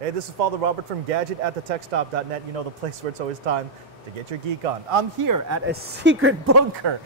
Hey, this is Father Robert from GadgetAtTheTechStop.net. You know, the place where it's always time to get your geek on. I'm here at a secret bunker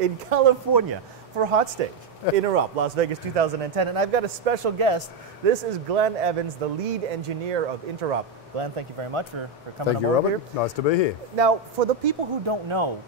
in California for Hotstage, Interop, Las Vegas 2010. And I've got a special guest. This is Glenn Evans, the lead engineer of Interop. Glenn, thank you very much for coming Thank you, over Robert. here. Nice to be here. Now, for the people who don't know,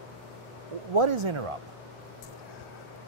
what is Interop?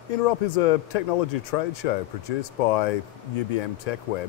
Interop is a technology trade show produced by UBM TechWeb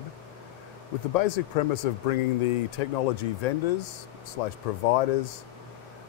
with the basic premise of bringing the technology vendors / providers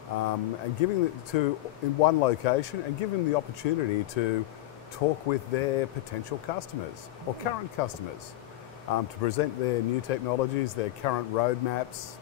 and giving it to in one location and giving them the opportunity to talk with their potential customers or current customers to present their new technologies, their current roadmaps,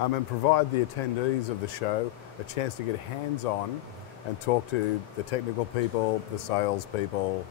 and provide the attendees of the show a chance to get hands-on and talk to the technical people, the sales people.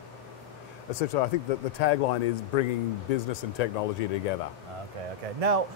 Essentially, I think that the tagline is bringing business and technology together. Okay. Now,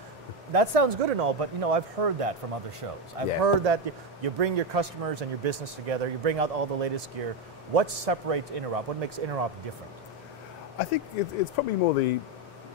that sounds good and all, but you know, I've heard that from other shows. I've heard that you bring your customers and your business together, you bring out all the latest gear. What separates Interop? What makes Interop different? I think it's probably more the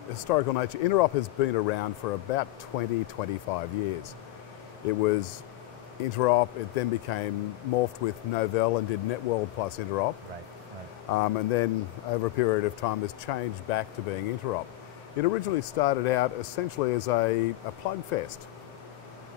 historical nature. Interop has been around for about 20, 25 years. It was Interop, it then became morphed with Novell and did Networld plus Interop. Right. And then over a period of time has changed back to being Interop. It originally started out essentially as a plug fest.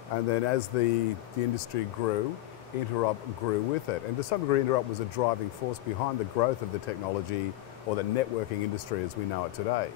And then as the industry grew, Interop grew with it. And to some degree, Interop was a driving force behind the growth of the technology or the networking industry as we know it today.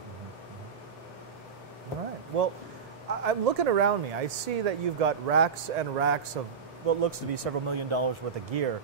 All right. Well, I'm looking around me. I see that you've got racks and racks of what looks to be several $1 million worth of gear,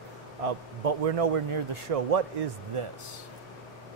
but we're nowhere near the show. What is this?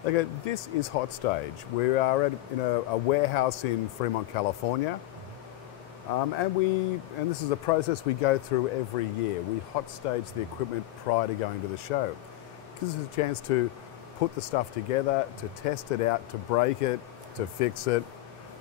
Okay, this is Hotstage. We are in a warehouse in Fremont, California, and this is a process we go through every year. We hotstage the equipment prior to going to the show. It gives us a chance to put the stuff together, to test it out, to break it, to fix it,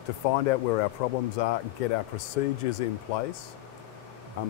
to find out where our problems are, and get our procedures in place,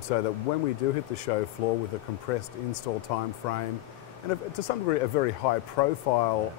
so that when we do hit the show floor with a compressed install time frame, and to some degree a very high profile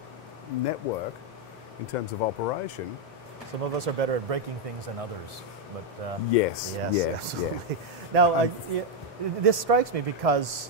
network in terms of operation. Some of us are better at breaking things than others, but yes, absolutely. yeah. Now, this strikes me because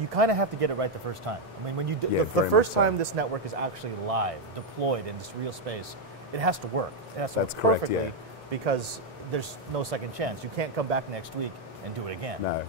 you kind of have to get it right the first time. I mean, when you the first time this network is actually live, deployed in this real space, it has to work. It has to work perfectly, because there's no second chance. You can't come back next week and do it again.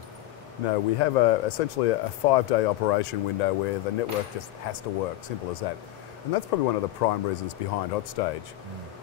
No, we have essentially a 5-day operation window where the network just has to work, simple as that. And that's probably one of the prime reasons behind Hotstage.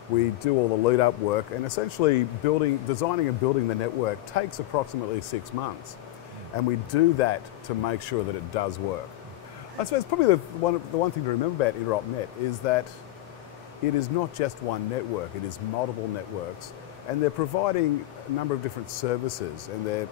We do all the lead up work, and essentially designing and building the network takes approximately 6 months. And we do that to make sure that it does work. I suppose probably the one thing to remember about InteropNet is that it is not just one network, it is multiple networks. And they're providing a number of different services. And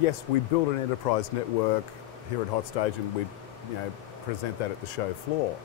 yes, we build an enterprise network here at Hotstage, and we present that at the show floor.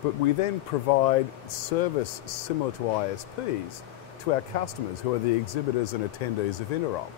But we then provide service similar to ISPs to our customers, who are the exhibitors and attendees of Interop.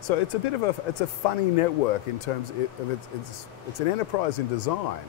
So it's a bit of it's a funny network in terms of it's an enterprise in design,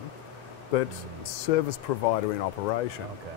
but service provider in operation. Okay.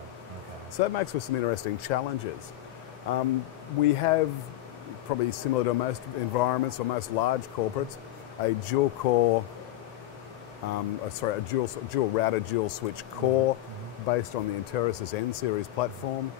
So that makes for some interesting challenges. We have, probably similar to most environments or most large corporates, a dual core, a dual router, dual switch core based on the Interos's N series platform.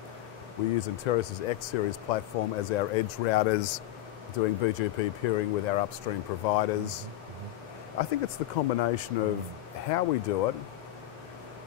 We use Interos's X series platform as our edge routers, doing BGP peering with our upstream providers. I think it's the combination of how we do it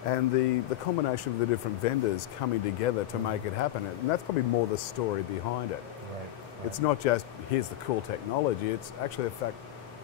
and the combination of the different vendors coming together to make it happen. And that's probably more the story behind it. Right. It's not just, here's the cool technology, it's actually a fact,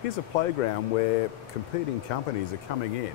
here's a playground where competing companies are coming in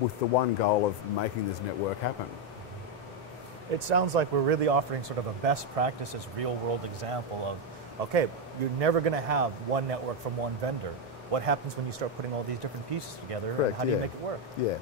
with the one goal of making this network happen. It sounds like we're really offering sort of a best practices, real world example of, okay, you're never going to have one network from one vendor. What happens when you start putting all these different pieces together? Correct, and how do you make it work? Yeah.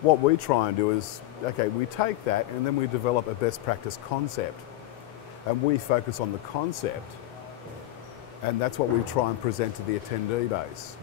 What we try and do is, okay, we take that and then we develop a best practice concept. And we focus on the concept. And that's what we try and present to the attendee base.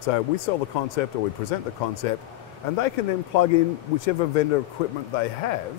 So we sell the concept, or we present the concept, and they can then plug in whichever vendor equipment they have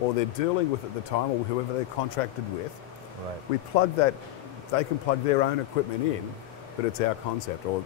or they're dealing with at the time, or whoever they're contracted with. Right. We plug that, they can plug their own equipment in, but it's our concept, or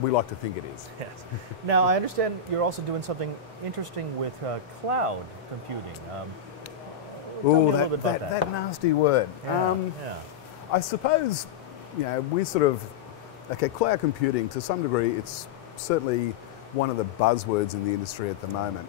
we like to think it is. Yes. Now, I understand you're also doing something interesting with cloud computing. Tell me a little bit about that nasty word. Yeah. I suppose, we sort of, cloud computing, to some degree, it's certainly one of the buzzwords in the industry at the moment.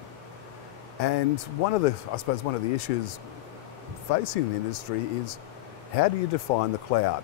And one of the issues facing the industry is, how do you define the cloud?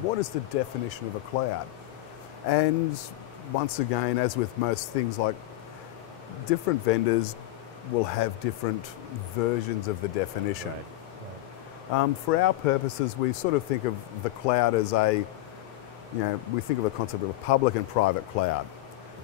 What is the definition of a cloud? And once again, as with most things, like different vendors will have different versions of the definition. Right. For our purposes, we sort of think of the cloud as we think of a concept of a public and private cloud.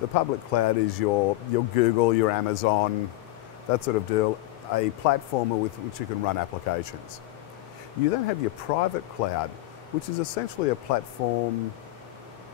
The public cloud is your Google, your Amazon, that sort of deal, a platform with which you can run applications. You then have your private cloud, which is essentially a platform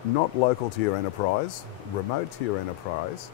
not local to your enterprise, remote to your enterprise,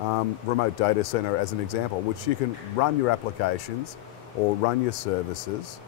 remote data center as an example, which you can run your applications or run your services,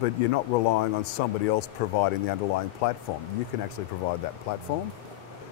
but you're not relying on somebody else providing the underlying platform. You can actually provide that platform.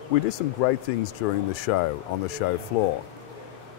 We do some great things during the show, on the show floor,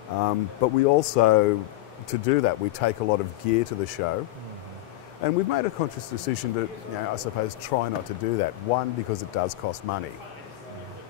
but we also, to do that, we take a lot of gear to the show. And we've made a conscious decision to, I suppose, try not to do that. One, because it does cost money.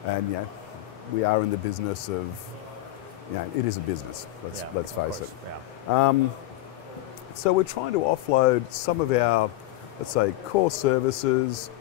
And, we are in the business of, it is a business, let's face it. Yeah. So we're trying to offload some of our, let's say, core services,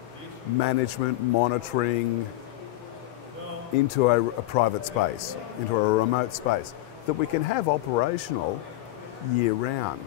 management, monitoring, into a private space, into a remote space, that we can have operational year-round.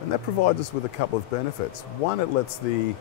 And that provides us with a couple of benefits. One, it lets the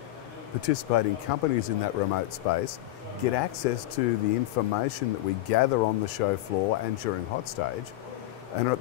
participating companies in that remote space get access to the information that we gather on the show floor and during Hotstage, and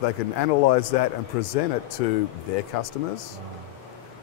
they can analyse that and present it to their customers.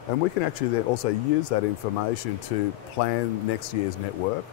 And we can actually then also use that information to plan next year's network,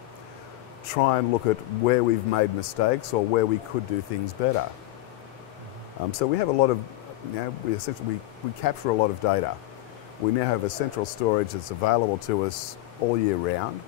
try and look at where we've made mistakes or where we could do things better. So we have a lot of, we capture a lot of data. We now have a central storage that's available to us all year round,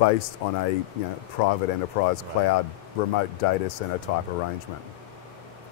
based on a private enterprise cloud remote data center type arrangement.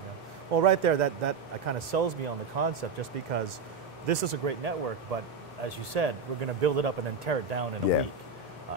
Yeah. Well, right there, that kind of sells me on the concept, just because this is a great network, but as you said, we're going to build it up and then tear it down in a week.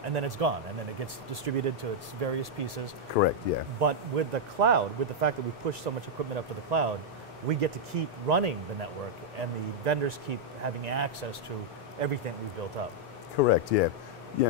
And then it's gone, and then it gets distributed to its various pieces. Correct, yeah. But with the cloud, with the fact that we push so much equipment up to the cloud, we get to keep running the network, and the vendors keep having access to everything we've built up. Correct, yeah.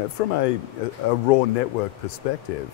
From a raw network perspective,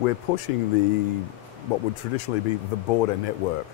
we're pushing what would traditionally be the border network.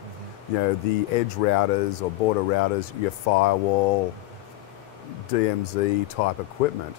The edge routers or border routers, your firewall, DMZ type equipment,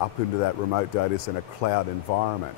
up into that remote data center cloud environment.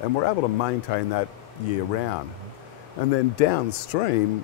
And we're able to maintain that year round. And then downstream,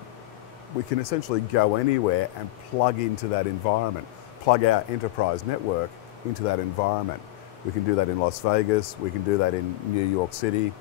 we can essentially go anywhere and plug into that environment, plug our enterprise network into that environment. We can do that in Las Vegas, we can do that in New York City,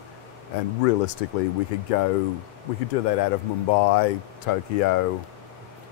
and realistically we could do that out of Mumbai, Tokyo.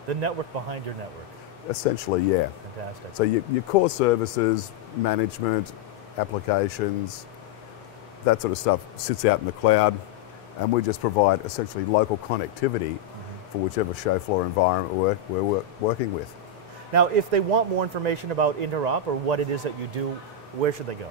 The network behind your network. Essentially, yeah. Fantastic. So your core services, management, applications, that sort of stuff sits out in the cloud, and we just provide essentially local connectivity for whichever show floor environment we're working with. Now, if they want more information about Interop or what it is that you do, where should they go?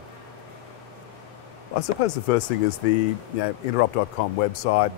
I suppose the first thing is the interop.com website.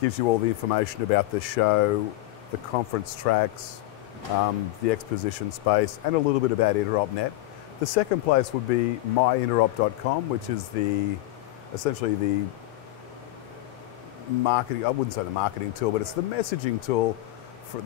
Gives you all the information about the show, the conference tracks, the exposition space, and a little bit about InteropNet. The second place would be myinterop.com, which is essentially the marketing, I wouldn't say the marketing tool, but it's the messaging tool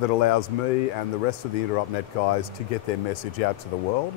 that allows me and the rest of the InteropNet guys to get their message out to the world.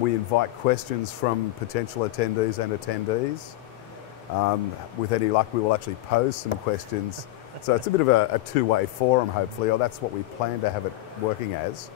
We invite questions from potential attendees and attendees. With any luck, we will actually pose some questions. So it's a bit of a two-way forum, hopefully, or that's what we plan to have it working as.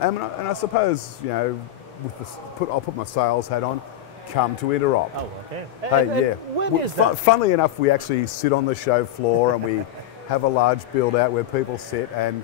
And I suppose, I'll put my sales hat on, come to Interop. Oh, okay. Hey, yeah. When is that? Funnily enough, we actually sit on the show floor and we have a large build out where people sit, and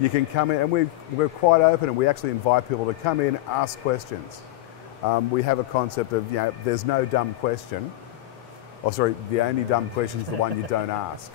You can come in, and we're quite open, and we actually invite people to come in, ask questions. We have a concept of, there's no dumb question. Oh, sorry, the only dumb question is the one you don't ask.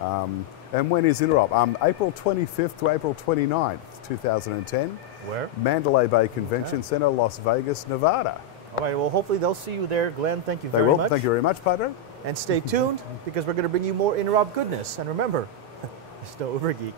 And when is Interop? April 25th to April 29th, 2010. Where? Mandalay Bay Convention Center, Las Vegas, Nevada. All right, well, hopefully they'll see you there. Glenn, thank you They very will. much. Thank you very much, Padre. And stay tuned, because we're going to bring you more Interop goodness. And remember, there's no Uber Geek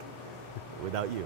without you.